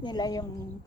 nila yung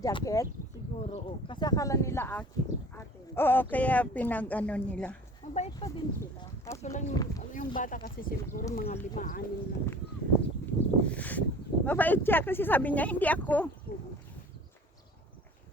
jacket. Siguro, oh. Kasi akala nila atin. Oo, kaya pinag-ano nila. Mabait pa din sila. Kaso lang, yung bata kasi siguro mga 5-6 lang. Mabait siya kasi sabi niya, hindi ako.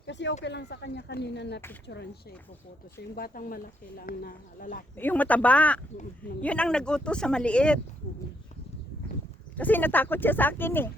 Kasi okay lang sa kanya kanina na picturean siya, ipopoto siya. Yung batang malaki lang na lalaki. Yung mataba, Mm-hmm. yun ang nag-utos sa maliit. Kasi natakot siya sa akin eh.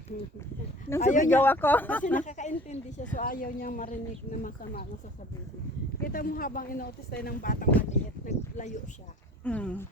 Nung Ayaw sumigaw niya. ako. Kasi nakakaintindi siya, so ayaw niyang marinig na masama ang sasabihin. Kita mo habang inotis tayo ng batang maliit, naglayo siya. Mm.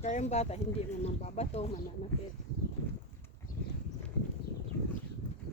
Kaya yung bata hindi mo mababato, mananakit.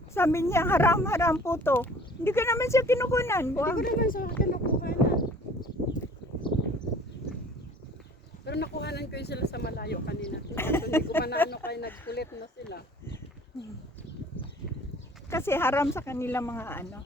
Sabi niya, haram-haram po to. Hindi ka naman siya kinukunan. Hindi ko naman sa akin nakuhanan. Pero nakuhanan ko yun sila sa malayo kanina. So, hindi ko man ano kayo nagkulit na sila. Kasi haram sa kanila mga ano,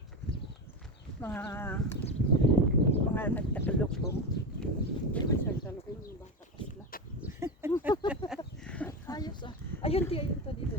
mga nagtakalukong. Hindi ba siya talukong yung bata pa sila? Ayos ah. Ayun ti, ayun to dito.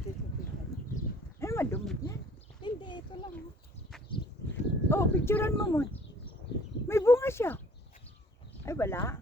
Ay, madumi yan. Hindi, ito lang. Oh, picturean mo mo. May bunga siya. Ay, wala.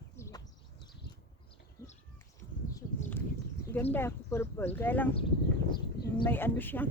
Ganda ako purple. Kaya lang, may ano siya,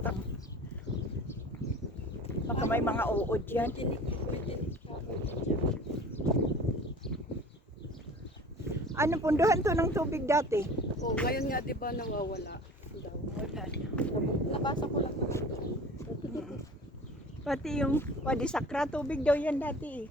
baka may mga uod yan. May tinik pa ako dyan. Ano, punduhan to ng tubig dati? Oh, ngayon nga 'di ba nawawala daw. Wala. Nabasa ko lang naman. Pati yung Wadisakra, tubig daw yan dati eh.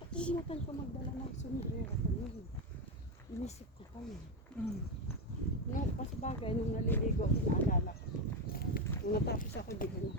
Nakalimutan ko magdala ng sombrero ko yun. Inisip ko pa yun. Nung pas bagay, nung naliligo, naalala ko. Nung natapos ako, di ba na.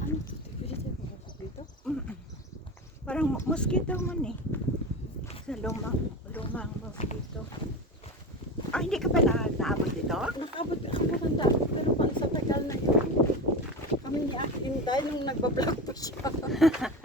Ano ito? Pwede tayo pagkakot dito? Parang mosquito man eh. Sa lumang mosquito. Ah, hindi ka pa naabot dito? Nakabot ako matanda ako, pero pang sa tagal na yun. Kami ni Ate Inday, nung nagbablog pa siya.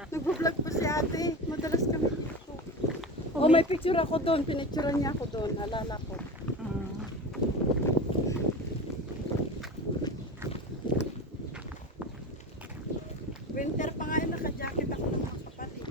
Nagbablog pa si Ate. Madalas kami dito. Oh, may picture ako doon. Pinicturean niya ako doon. Naalala ko. Winter pa nga yun, naka-jacket ako ng mga kapatid.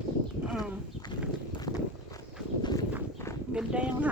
Ganda yung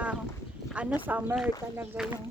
ano, summer talaga yung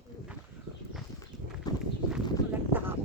walang tao.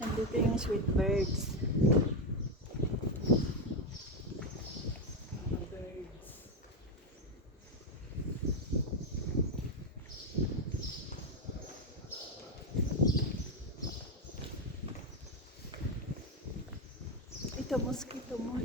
Nandito yung sweet birds. Ito, mosquito mo.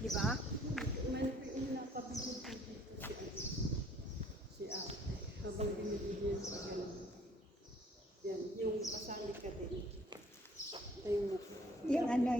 Di ba? May napabigod dito si Ate. Habang binibigyan sa ganun. Yan, yung kasali ka din. Ito yung Yung ano,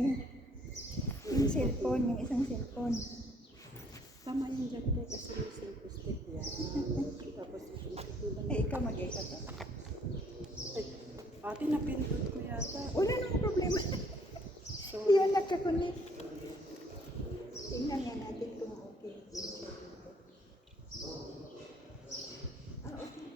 yung cellphone, yung isang cellphone. tama yung dyan tayo kasi may self-esteem yan. Tapos yung Eh, ikaw mag-isa to. Ate, napindot ko yata. Wala namang problema. So, Yan, nagkakunik. Tingnan nga natin kung okay. Ah, okay.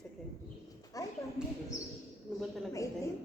sige. Ay, bakit? Ano ba talaga ito? Maitim?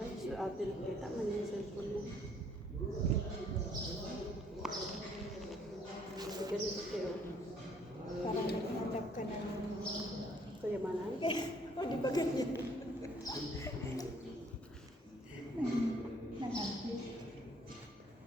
Ay, so ate, nakita man yung cellphone mo. Ganito kayo. Parang naghanap ka ng... Kayamanan? O, di ba ganyan?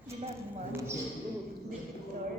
Di ba mo? Victor?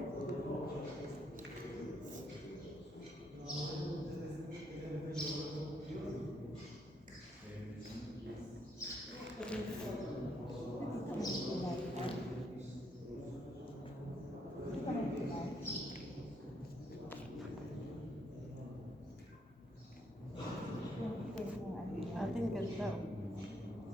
Ating ganda.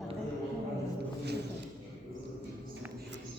Ate.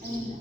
Ayun na.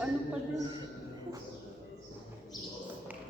ano pa din.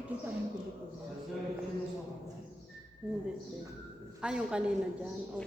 Kita mo yung pelikula. Hindi. Yung kanina dyan. Oo.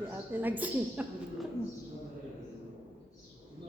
Si ate nagsinap.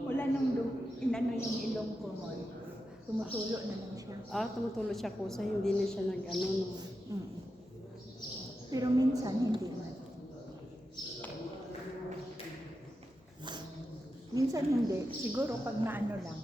Wala nang inano yung ilong ko mo. Tumutulo na lang siya. Tumutulo siya kusa. Hindi na siya nag-ano. No. Mm. Pero minsan hindi man. Minsan hindi. Siguro pag naano lang.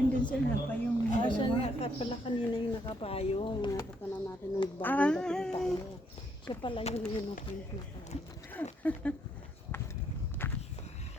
Andun sa pa yung Siya dalawa. nga pala kanina yung nakapayo. Natatanan natin nung bagong dating tayo. Siya pala yung natin nakapayo.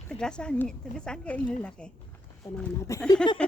Taga saan kayo yung lalaki? Tanungin natin.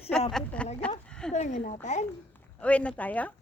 Siya po talaga. Tanungin natin. Uwi na tayo?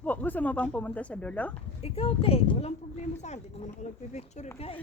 Gusto mo bang pumunta sa dulo? Ikaw, te, walang problema sa akin. Hindi naman ako nagpipicture nga eh.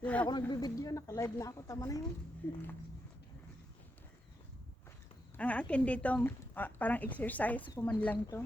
Hindi na ako nagbibideo, naka-live na ako. Tama na yun. Ang akin dito, parang exercise ko man lang to.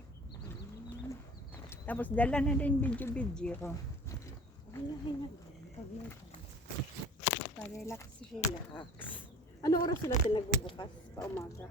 Tapos dala na din video. Pa-relax. Ano oras sila tinagbubukas? Pa umaga?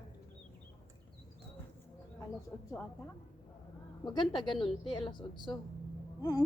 Alas 8 ata? Maganda ganun, te. Alas 8.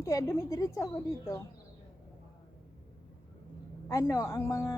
Kaya dumidiretso ako dito. Ano, ang mga...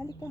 Halika.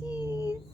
Cheese!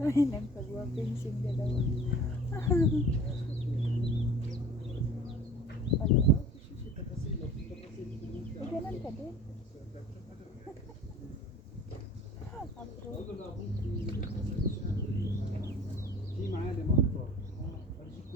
Ay, nagpagwapinsing dalawa. Ganun ka din.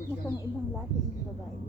Mukhang ibang lahi yung babae.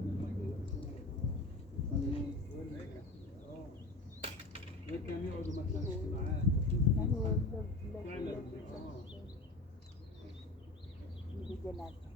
Bigyan natin.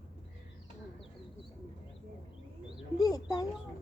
Hindi, tayo nga.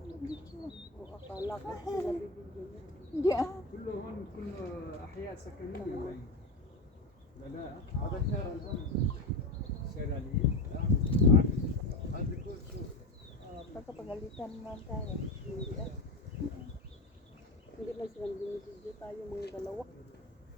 Akala ko sila bibigyan niya. Hindi كل أحياء سكنية لا هذا شارع شارعي هذا كل سوق Pagkapagalitan naman tayo. Hindi man silang binibigyan tayo mga dalawa.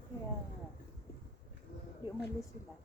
Kaya nga. Di umalis sila.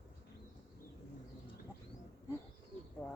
Diba?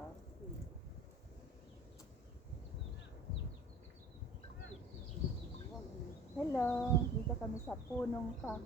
Hello, dito kami sa punong hoy.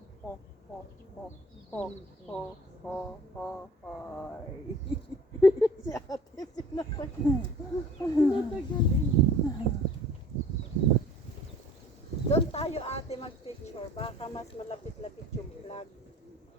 Si ate pinatagalin. Doon tayo ate mag-picture. Baka mas malapit-lapit yung vlog.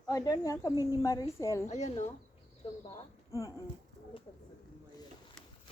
O, doon nga kami ni Maricel. Ayun no? Doon ba?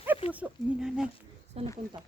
Ay, puso ni nanay. Saan napunta?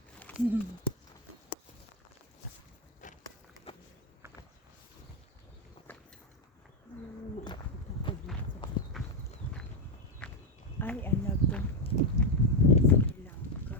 Ay, ano to? Sri Lanka.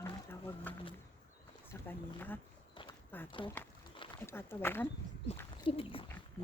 Ano tawag mo sa kanila? Pato. Ay, pato ba yan?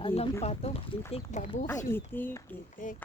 Anong pato? Itik, babu? Itik. Itik.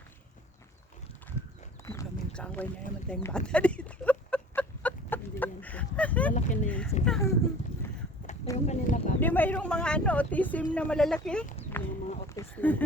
Kaming kaaway na naman tayong bata dito. Hindi yan po. Malaki na yan sila. Yung kanila ba? Di mayroong mga autism na malalaki? Yung mga office na.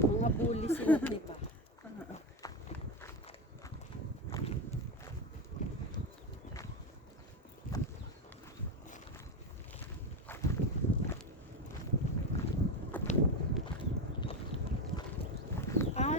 Mga bully sila, di ba?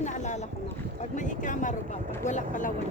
Naalala ko na. Pag may ikamaro ba, pag wala pala 1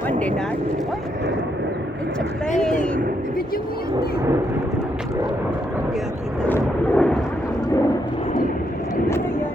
One day na? Oy, it's a plane. I-video mo yun, te. Hindi ako kita. Ano yun?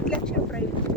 Maliit lang siya, private.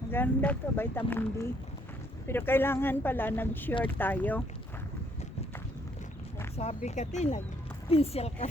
Maganda to, vitamin D. Pero kailangan pala nag-short tayo. Sabi ka, nag-pinsel ka.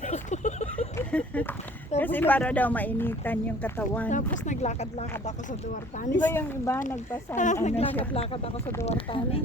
Kasi para daw mainitan yung katawan. Tapos naglakad-lakad ako sa Di Duartanis. ba yung iba nagpasan, Tapos ano siya? naglakad-lakad ako sa Duartani.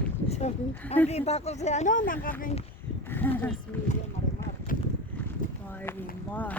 Nakita ko si ano, nakaking Diyos mio, Marimar. Marimar.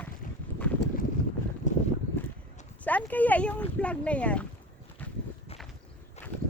Saan kaya yung plug na yan?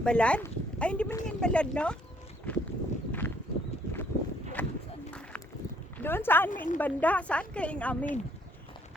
Balad? Ay, hindi man yan balad, no? Doon sa amin banda, saan kayong amin?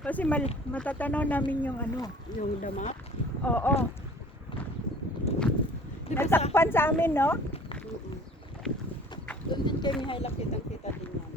Kasi matatanaw namin yung ano. Yung damat. Oo. Di ba sa... Natakpan sa amin, no? Mm-mm. Doon din kay Mihaila kitang-kita din yan.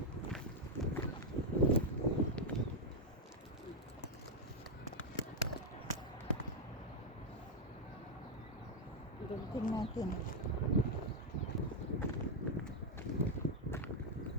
Doon. Tingnan natin.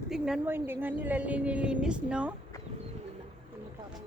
Tingnan mo, hindi nga nila linilinis, no? Parang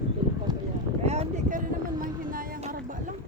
pinapabayaan. Kaya hindi ka rin naman manghinayang araba lang.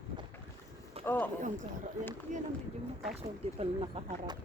Oo. Ang karo. Yan ang video mo kaso hindi pala nakaharap.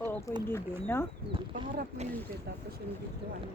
Oo, pwede din, no? Pangarap mo yun dyan, tapos yung video ano,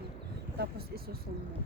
tapos isusum mo.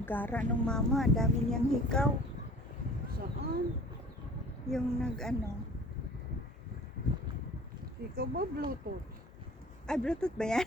Ang gara nung mama, ang dami niyang hikaw. Saan? Yung nag-ano. Ikaw ba Bluetooth? Ay, Bluetooth ba yan?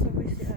Sabay siya.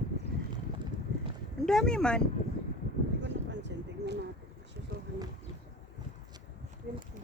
Ang dami man. Hindi ko napansin. Tingnan natin. Susuhan natin. Yun po.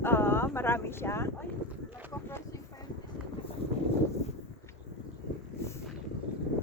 Oo, marami siya. Ay, nagpa-pricing pa yung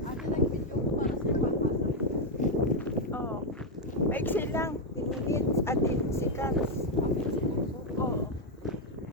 ate, nag-video ko para sa pagpasal. Oo. Maiksi lang. 10 minutes. Atin si Carlos.